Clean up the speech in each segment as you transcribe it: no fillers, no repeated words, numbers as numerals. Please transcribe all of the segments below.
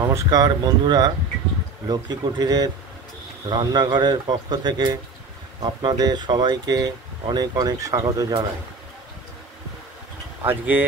নমস্কার বন্ধুরা, লক্ষ্মী কুঠিরের রান্নাঘরের পক্ষ থেকে আপনাদের সবাইকে অনেক অনেক স্বাগত জানাই। আজকে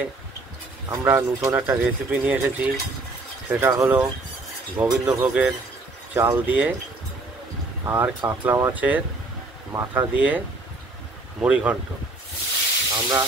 আমরা নতুন একটা রেসিপি নিয়ে এসেছি, সেটা হলো গোবিন্দভোগের চাল দিয়ে আর কাতলা মাছের মাথা দিয়ে মুড়িঘণ্ট। আমরা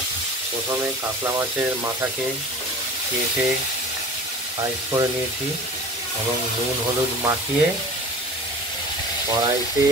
প্রথমে কাতলা মাছের মাথাকে কেটে সাইজ করে নিয়েছি এবং নুন হলুদ মাখিয়ে কড়াইতে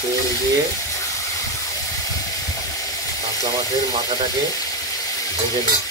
তেল দিয়ে কাতলা মাছের মাথাটাকে ভেজে নিচ্ছি।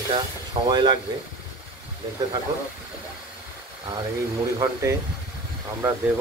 এটা সময় লাগবে, দেখতে থাকুন। আর এই মুড়িঘণ্টে আমরা দেব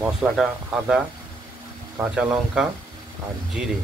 মশলাটা আদা, কাঁচা লঙ্কা আর জিরে।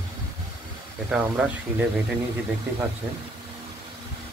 এটা আমরা শিলে বেটে নিয়েছি, দেখতেই পাচ্ছেন।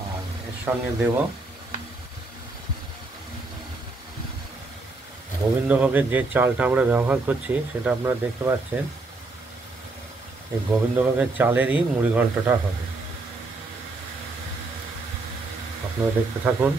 আর এর সঙ্গে দেব গোবিন্দভোগের যে চালটা আমরা ব্যবহার করছি, সেটা আপনারা দেখতে পাচ্ছেন। এই গোবিন্দভোগের চালেরই মুড়িঘণ্টটা হবে। আপনারা দেখতে থাকুন।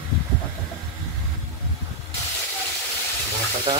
মাথাটা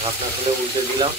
ঢাকনা খুলে উল্টে দিলাম,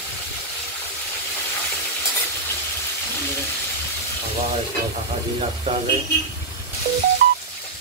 আবার ঢাকা দিয়ে রাখতে হবে।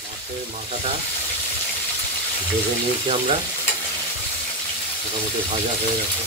মাছের মাথাটা ভেজে নিয়েছি আমরা, মোটামুটি ভাজা হয়ে গেছে।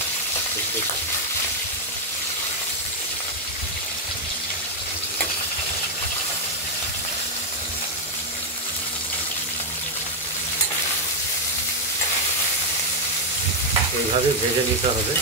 এইভাবে ভেজে নিতে হবে।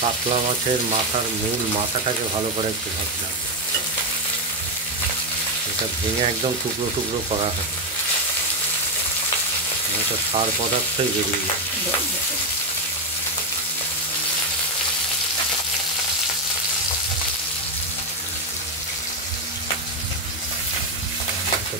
কাতলা মাছের মাথার মূল মাথাটাকে ভালো করে একটু ভাজতে হবে। এটা ভেঙে একদম টুকরো টুকরো করা হয়, এটা সার পদার্থই বেরিয়ে যায়।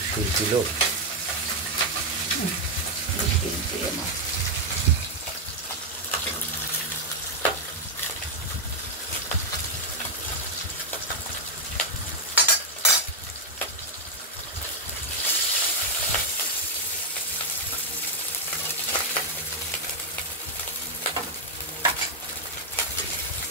শিল্পী লোক।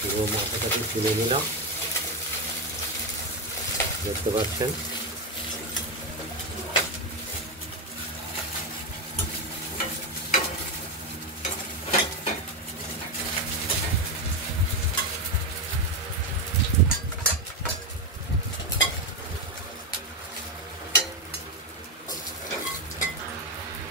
পুরো মাথাটাকে তুলে নিলাম, দেখতে পাচ্ছেন।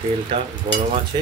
তেলটা গরম আছে,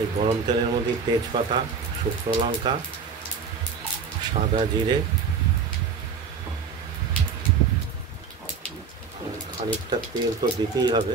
এই গরম তেলের মধ্যে তেজপাতা, শুকনো লঙ্কা, সাদা জিরে, খানিকটা তেল তো দিতেই হবে।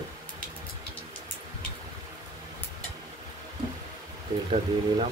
তেলটা দিয়ে নিলাম।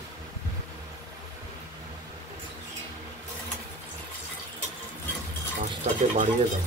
আঁচটাকে বাড়িয়ে দাও।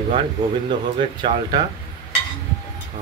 এবার গোবিন্দভোগের চালটা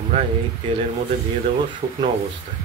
আমরা এই তেলের মধ্যে দিয়ে দেবো শুকনো অবস্থায়।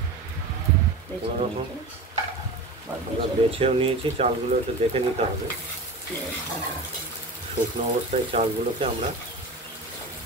কোনোরকম আমরা বেছেও নিয়েছি, চালগুলো একটু দেখে নিতে হবে। শুকনো অবস্থায় চালগুলোকে আমরা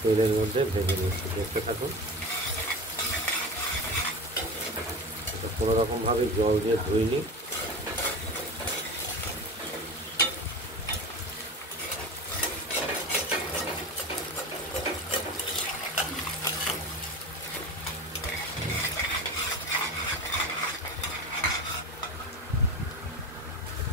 তেলের মধ্যে ভেজে নিচ্ছি, দেখতে থাকুন। এটা কোনোরকমভাবে জল দিয়ে ধুইনি।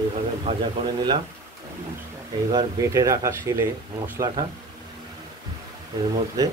এইভাবে ভাজা করে নিলাম। এইবার বেটে রাখা শিলে মশলাটা এর মধ্যে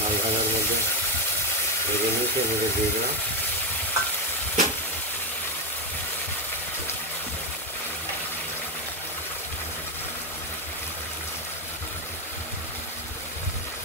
লাল ভাজার মধ্যে ভেজে নিয়েছি, এমনি দিয়ে দিলাম।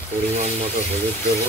পরিমাণ মতো হলুদ দেবো,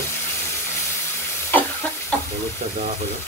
হলুদটা দেওয়া হলো।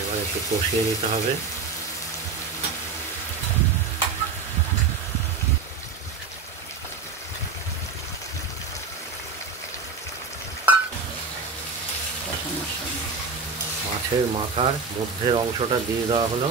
এবার একটু কষিয়ে নিতে হবে। মাছের মাথার মধ্যের অংশটা দিয়ে দেওয়া হলো।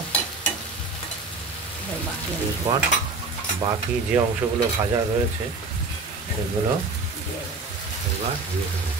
এরপর বাকি যে অংশগুলো ভাজা রয়েছে সেগুলো এবার দিয়ে দেবো।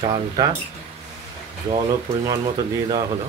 চালটা জলও পরিমাণ মতো দিয়ে দেওয়া হলো।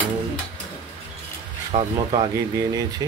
নুন স্বাদ মতো আগেই দিয়ে নিয়েছি।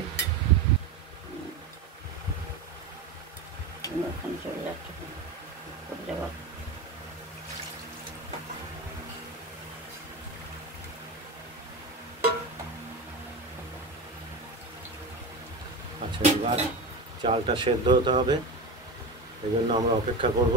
আচ্ছা, এবার চালটা সেদ্ধ হতে হবে, এই জন্য আমরা অপেক্ষা করব।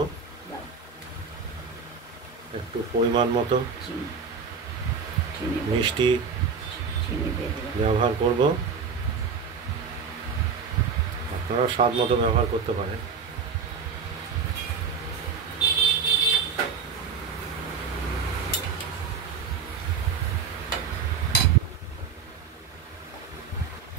একটু পরিমাণ মতো মিষ্টি ব্যবহার করব, আপনারা স্বাদ মতো ব্যবহার করতে পারেন।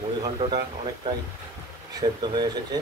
মুড়ি ঘন্টটা অনেকটাই সেদ্ধ হয়ে এসেছে।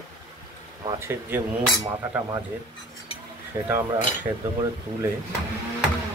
মাছের যে মূল মাথাটা মাঝের, সেটা আমরা সেদ্ধ করে তুলে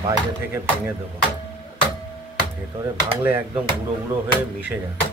বাইরে থেকে ভেঙে দেবো। ভেতরে ভাঙলে একদম গুঁড়ো গুঁড়ো হয়ে মিশে যাবে,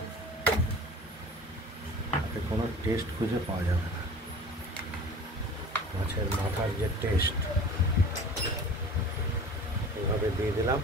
তাতে কোনো টেস্ট খুঁজে পাওয়া যাবে না। মাছের মাথার যে টেস্ট, এইভাবে দিয়ে দিলাম।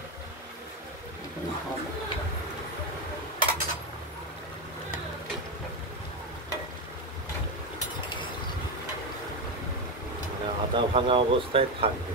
আধা ভাঙা অবস্থায় থাকবে।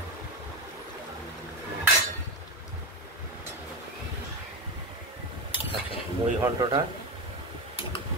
আচ্ছা, মুড়ি ঘন্টটা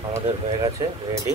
আমাদের হয়ে গেছে, রেডি।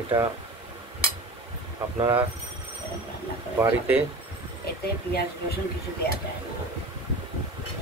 এটা আপনারা বাড়িতে এতে পেঁয়াজ রসুন কিছু দেওয়া যায়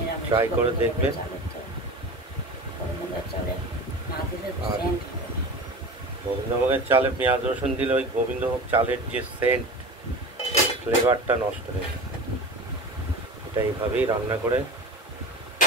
না, ট্রাই করে দেখবেন। গোবিন্দভোগের চালে পেঁয়াজ রসুন দিলে ওই গোবিন্দভোগ চালের যে সেন্ট, ফ্লেভারটা নষ্ট হয়ে যায়। এটা এইভাবেই রান্না করে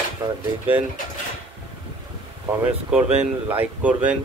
আপনারা দেখবেন, কমেন্টস করবেন, লাইক করবেন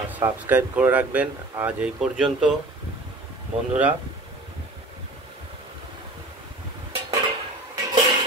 আর সাবস্ক্রাইব করে রাখবেন। আজ এই পর্যন্ত বন্ধুরা,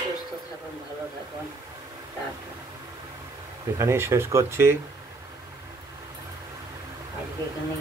সুস্থ থাকুন, ভালো থাকুন, এখানেই শেষ করছি। আজকে এখানে